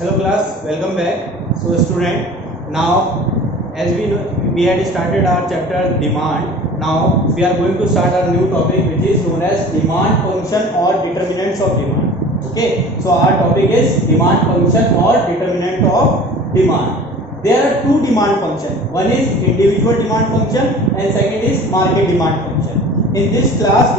Hello class, welcome back. So student, now as we know, we had started our chapter demand. Now we are going to start our new topic which is known as demand function or determinants of demand. Okay, so our topic is demand function or determinant of demand. There are two demand functions. One is individual demand function and second is market demand function. In this class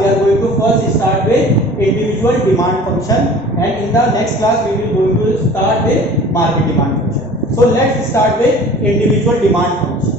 we are going to first start with individual demand function and in the next class we will going to start with market demand function. So let's start with individual demand function.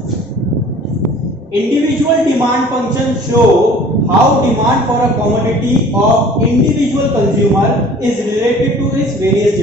Individual demand function show how demand for a commodity of individual consumer is related to its various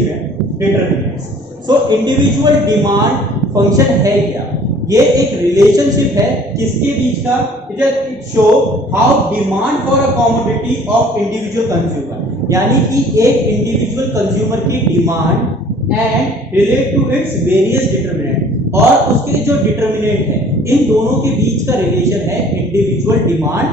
determinants. So individual demand function है क्या? ये एक relationship है किसके बीच का? It show how demand for a commodity of individual consumer, यानी कि एक इंडिविजुअल कंज्यूमर की demand and relate to its various determinant, और उसके जो डिटरमिनेंट है इन दोनों के बीच का रिलेशन है इंडिविजुअल डिमांड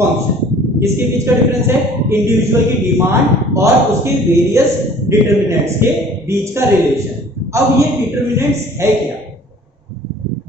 फंक्शन. किसके बीच का डिफरेंस है? इंडिविजुअल की डिमांड और उसके वेरियस डिटरमिनेंट्स के बीच का रिलेशन. अब ये डिटरमिनेंट्स है क्या?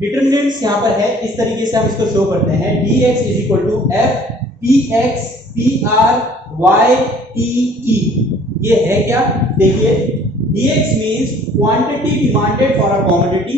डिटरमिनेंट्स यहाँ पर है, इस तरीके से हम इसको शो करते हैं. dx is equal to F P X P R Y T E. ये है क्या? देखिए, dx means quantity demanded for a commodity,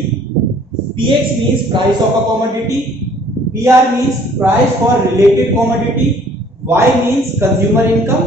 px means price of a commodity, pr means price for related commodity, y means consumer income,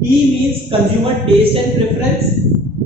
t means consumer taste and preference,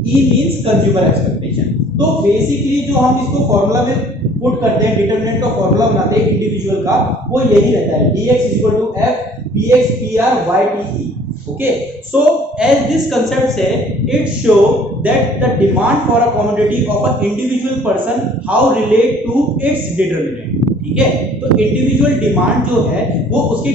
e means consumer expectation. तो basically जो हम इसको formula में put करते हैं, determinant का formula बनाते हैं इंडिविजुअल का, वो यही रहता है. dx is equal to f px pr y t e. Okay, so as this concept से it show that the demand for a commodity of a individual person how relate to its determinant. ठीक है, तो individual demand जो है वो उसके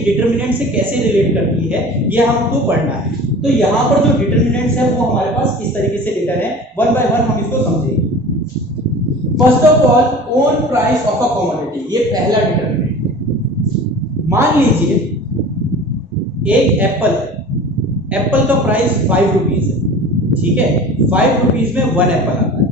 determinant से कैसे रिलेट करती है ये हमको पढ़ना है. तो यहाँ पर जो डिटरमिनेंट्स है वो हमारे पास इस तरीके से रिटर्न है. वन बाय वन हम इसको समझेंगे. First of all, own price of a commodity, ये पहला डिटरमिनेंट. मान लीजिए एक एप्पल है, एप्पल का प्राइस 5 रुपीज है. ठीक है, 5 रुपीज में 1 एप्पल आता है.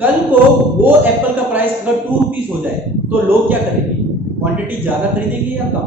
कल को वो एप्पल का प्राइस अगर 2 रुपीज हो जाए तो लोग क्या करेंगे? क्वांटिटी ज्यादा खरीदेंगे या कम?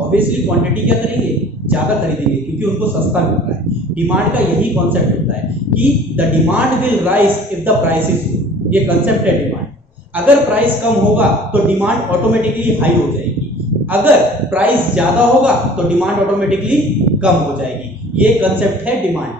ऑब्वियसली क्वांटिटी क्या करेंगे? ज्यादा खरीदेंगे, क्योंकि उनको सस्ता मिल रहा है. डिमांड का यही कॉन्सेप्ट होता है कि the demand will rise if the price is low. ये कंसेप्ट है डिमांड. अगर प्राइस कम होगा तो डिमांड ऑटोमेटिकली हाई हो जाएगी, अगर प्राइस ज्यादा होगा तो डिमांड ऑटोमेटिकली कम हो जाएगी. ये कंसेप्ट है demand.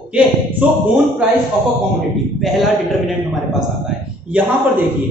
Okay, so own price of a commodity पहला डिटरमिनेंट हमारे पास आता है. यहां पर देखिए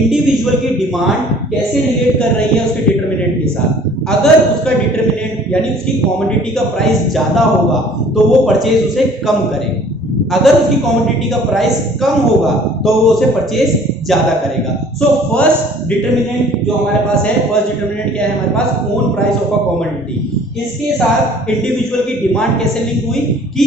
इंडिविजुअल की डिमांड कैसे रिलेट कर रही है उसके डिटरमिनेंट के साथ. अगर उसका डिटरमिनेंट यानी उसकी कमोडिटी का प्राइस ज्यादा होगा तो वो परचेज उसे कम करेगा, अगर उसकी कमोडिटी का प्राइस कम होगा तो वो उसे परचेज ज्यादा करेगा. सो फर्स्ट डिटरमिनेंट जो हमारे पास है, फर्स्ट डिटरमिनेंट क्या है हमारे पास? Own price of a commodity. इसके साथ इंडिविजुअल की डिमांड कैसे लिंक हुई कि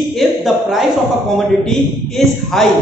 if the price of a commodity is high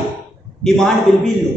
demand will be low,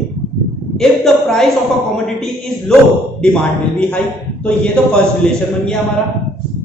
if the price of a commodity is low demand will be high. तो ये तो first relation बन गया हमारा.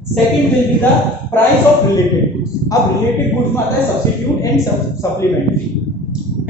Second will be the price of related goods. अब related goods में आता है substitute and supplementary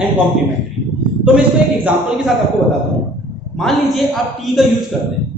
and complementary. तो मैं इसको एक एग्जांपल के साथ आपको बताता हूँ. मान लीजिए आप टी का यूज करते हैं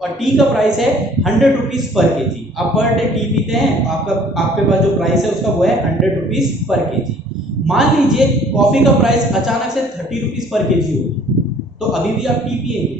और टी का प्राइस है 100 रुपीज पर केजी. आप पर डे टी पीते हैं, आपके पास जो प्राइस है उसका वो है 100 रुपीज पर केजी. मान लीजिए कॉफी का प्राइस अचानक से 30 रुपीज पर केजी होगी, तो अभी भी आप टी पिएंगे,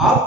आप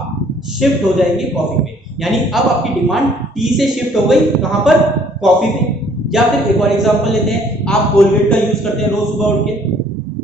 शिफ्ट हो जाएंगे कॉफी पे. यानी अब आपकी डिमांड टी से शिफ्ट हो गई कहां पर? कॉफी पे. या फिर एक और एग्जांपल लेते हैं, आप कोलगेट का यूज करते हैं रोज सुबह उठ के.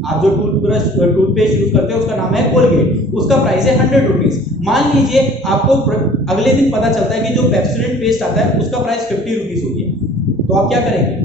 आप जो टूथपेस्ट यूज करते हैं उसका नाम है कोलगेट, उसका प्राइस है 100 रुपीज. मान लीजिए आपको अगले दिन पता चलता है कि जो पेप्सोडेंट पेस्ट आता है उसका प्राइस 50 रुपीज हो गया, तो आप क्या करेंगे?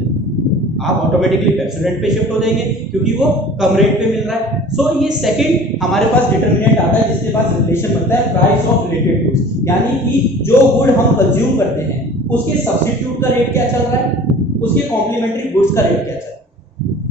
आप ऑटोमेटिकली पेप्सोडेंट पे शिफ्ट हो जाएंगे क्योंकि वो कम रेट पे मिल रहा है. सो ये सेकंड हमारे पास डिटरमिनेंट आता है जिसके पास रिलेशन बनता है प्राइस ऑफ रिलेटेड गुड्स, यानी कि जो गुड हम कंज्यूम करते हैं उसके सब्स्टिट्यूट का रेट क्या चल रहा है, उसके कॉम्प्लीमेंट्री गुड्स का रेट क्या चल रहा है.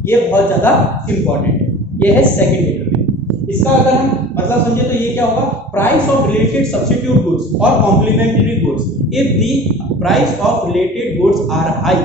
ये बहुत ज्यादा इंपॉर्टेंट है. ये है सेकंड डिटरमिनेंट. इसका अगर हम मतलब समझे तो ये क्या होगा? Price of related substitute goods और complementary goods. If the price of related goods are high,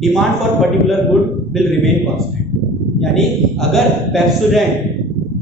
demand for particular good will remain constant। यानी अगर पेप्सोडेंट,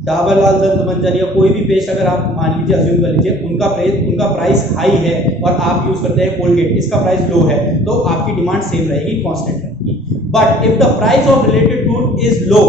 डाबर लाल दंत मंजन या कोई भी पेस्ट अगर आप मान लीजिए अज्यूम कर लीजिए उनका प्राइस हाई है और आप यूज करते हैं कोलगेट, इसका प्राइस लो है, तो आपकी डिमांड सेम रहेगी, कांस्टेंट रहेगी। But if the price of related good is low,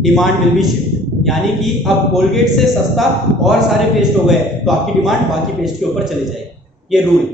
demand will B shift. यानी कि अब कोलगेट से सस्ता और सारे पेस्ट हो गए तो आपकी डिमांड बाकी पेस्ट के ऊपर चली जाएगी, ये rule.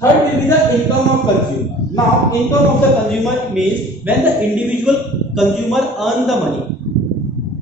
Third will be the income of consumer. Now income of the consumer means when the individual consumer earn the money,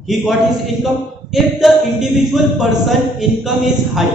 he got his income if the individual person income is high।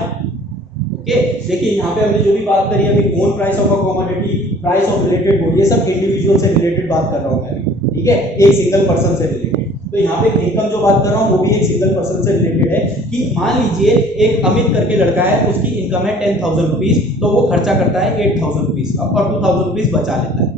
Okay, देखिए यहाँ पे हमने जो भी बात करी अभी, own price of a commodity, price of related good, ये सब इंडिविजुअल से रिलेटेड बात कर रहा हूँ मैं, ठीक है, एक सिंगल पर्सन से रिलेटेड। तो यहाँ पे इनकम जो बात कर रहा हूँ वो भी एक सिंगल पर्सन से रिलेटेड है कि मान लीजिए एक अमित करके लड़का है, उसकी इनकम है 10,000 रुपीज, तो वो खर्चा करता है 8,000 रुपीज का और 2,000 रुपीज बचा लेता है।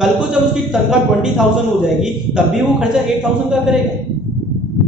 कल को जब उसकी तनख्वाह 20,000 हो जाएगी तब भी वो खर्चा 8,000 का करेगा,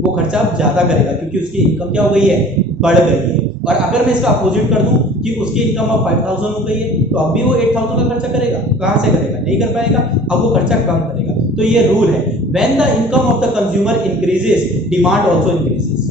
वो खर्चा अब ज्यादा करेगा क्योंकि उसकी इनकम क्या हो गई है, बढ़ गई है। और अगर मैं इसका अपोजिट कर दूं कि उसकी इनकम अब 5,000 हो गई है तो अब भी वो 8,000 का खर्चा करेगा, कहां से करेगा, नहीं कर पाएगा, अब वो खर्चा कम करेगा। तो ये रूल है, when the income of the consumer increases demand also increases,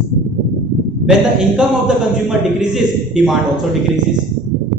when the income of the consumer decreases demand also decreases.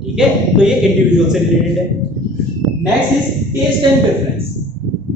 ठीक है, तो ये इंडिविजुअल से रिलेटेड है। Next is taste and preference.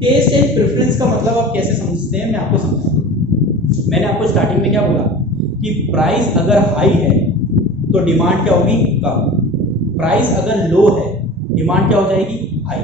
Taste and preference का मतलब आप कैसे समझते हैं, मैं आपको समझाता हूं। मैंने आपको स्टार्टिंग में क्या बोला कि प्राइस अगर हाई है तो डिमांड क्या होगी, कम। प्राइस अगर लो है डिमांड क्या हो जाएगी, हाई।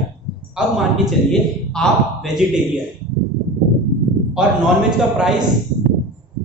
अब मान के चलिए आप वेजिटेरियन और नॉनवेज का प्राइस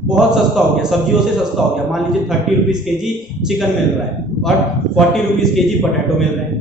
बहुत सस्ता हो गया, सब्जियों से सस्ता हो गया, मान लीजिए 30 रुपीज़ के जी चिकन मिल रहा है और 40 रुपीज़ के जी पोटैटो मिल रहे हैं,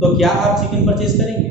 तो क्या आप चिकन परचेज करेंगे?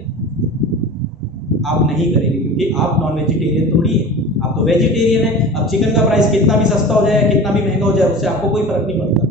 आप नहीं करेंगे क्योंकि आप नॉन वेजिटेरियन थोड़ी है, आप तो वेजिटेरियन है। अब चिकन का प्राइस कितना भी सस्ता हो जाए कितना भी महंगा हो जाए उससे आपको कोई फर्क नहीं पड़ता।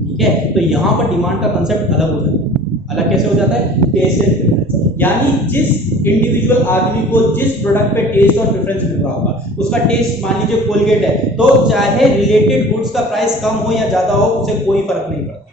ठीक है, तो यहाँ पर डिमांड का कंसेप्ट अलग हो जाता है। अलग कैसे हो जाता है, टेस्ट एंड प्रेफरेंस। यानी जिस इंडिविजुअल आदमी को जिस प्रोडक्ट पे टेस्ट और प्रेफरेंस मिल रहा होगा, उसका टेस्ट मान लीजिए कोलगेट है तो चाहे रिलेटेड गुड्स का प्राइस कम हो या ज्यादा हो उसे कोई फर्क नहीं पड़ता,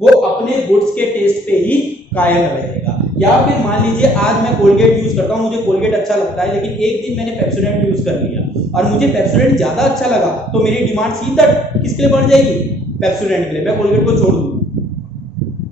वो अपने गुड्स के टेस्ट पे ही कायम रहेगा। या फिर मान लीजिए आज मैं कोलगेट यूज करता हूं, मुझे कोलगेट अच्छा लगता है, लेकिन एक दिन मैंने पेप्सोडेंट यूज कर लिया और मुझे पेप्सोडेंट ज्यादा अच्छा लगा तो मेरी डिमांड सीधा किसके लिए बढ़ जाएगी, पेप्सोडेंट के लिए, मैं कोलगेट को छोड़ दूंगा।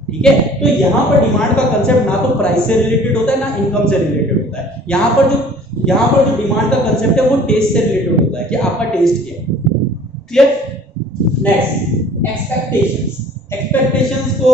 ठीक है, तो यहाँ पर डिमांड का कंसेप्ट ना तो प्राइस से रिलेटेड होता है ना इनकम से रिलेटेड होता है। यहाँ पर जो डिमांड का कंसेप्ट है वो टेस्ट से रिलेटेड होता है कि आपका टेस्ट क्या है। क्लियर? Next, expectations. एक्सपेक्टेशंस को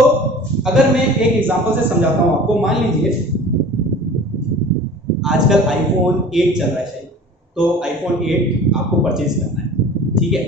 अगर मैं एक एग्जांपल से समझाता हूं आपको, मान लीजिए आजकल आईफोन 8 चल रहा है शायद, तो आईफोन 8 आपको परचेज करना है। ठीक है,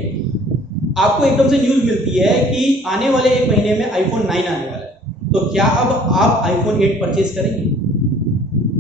आपको एकदम से न्यूज मिलती है कि आने वाले 1 महीने में आईफोन 9 आने वाला है, तो क्या अब आप आईफोन 8 परचेज करेंगे?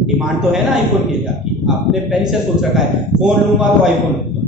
डिमांड तो है ना आईफोन की आपकी, आपने पहले से सोच रखा है फोन लूंगा तो आईफोन लूंगा।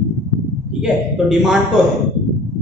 ठीक है, तो डिमांड तो है,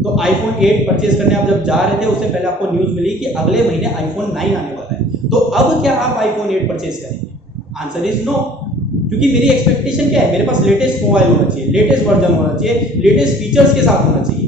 तो आईफोन 8 परचेज करने आप जब जा रहे थे उससे पहले आपको न्यूज मिली कि अगले महीने आईफोन 9 आने वाला है, तो अब क्या आप आईफोन 8 परचेज करेंगे? आंसर इज नो, क्योंकि मेरी एक्सपेक्टेशन क्या है, मेरे पास लेटेस्ट मोबाइल होना चाहिए, लेटेस्ट वर्जन होना चाहिए, लेटेस्ट फीचर्स के साथ होना चाहिए,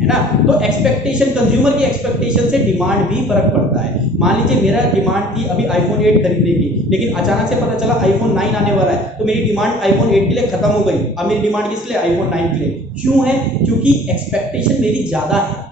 है ना। तो एक्सपेक्टेशन, कंज्यूमर की एक्सपेक्टेशन से डिमांड भी फर्क पड़ता है। मान लीजिए मेरा डिमांड थी अभी आईफोन 8 खरीदने की, लेकिन अचानक से पता चला आईफोन 9 आने वाला है, तो मेरी डिमांड आईफोन 8 के लिए खत्म हो गई। अब मेरी डिमांड किस लिए, आईफोन 9 के लिए। क्यों है? क्योंकि एक्सपेक्टेशन मेरी ज्यादा है,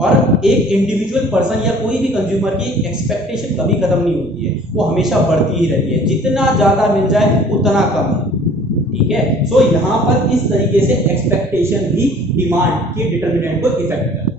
और एक इंडिविजुअल पर्सन या कोई भी कंज्यूमर की एक्सपेक्टेशन कभी खत्म नहीं होती है, वो हमेशा बढ़ती ही रहती है, जितना ज्यादा मिल जाए उतना कम है। ठीक है, सो यहाँ पर इस तरीके से एक्सपेक्टेशन भी डिमांड के डिटरमिनेंट को इफेक्ट करता है।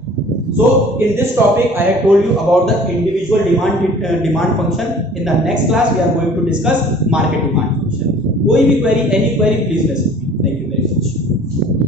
So in this topic I have told you about the individual demand function. In the next class we are going to discuss market demand function. कोई भी query, any query, please message me. Thank you very much.